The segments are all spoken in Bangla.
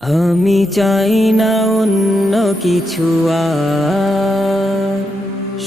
আমি চাই না অন্য কিছু আর,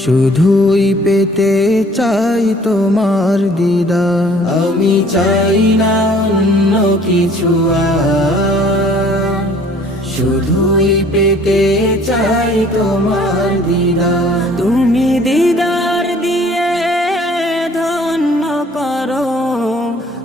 শুধুই পেতে চাই তোমার দিদার। আমি চাই না অন্য কিছু আর, শুধুই পেতে চাই তোমার দিদার। তুমি দিদার দিয়ে ধন্য করো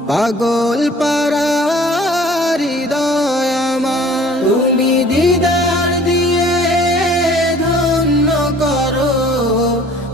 পাগল পারা হৃদয় আমার, তুমি দিদার দিয়ে ধন্য করো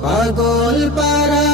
পাগল পারা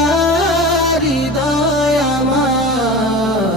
হৃদয় আমার।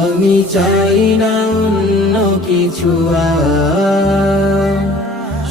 আমি চাই না অন্য কিছু আর,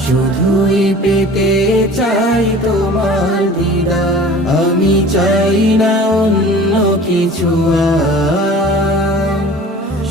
শুধুই পেতে চাই তোমার দিদার। আমি চাই না অন্য কিছু আর,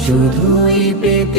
শুধুই পেতে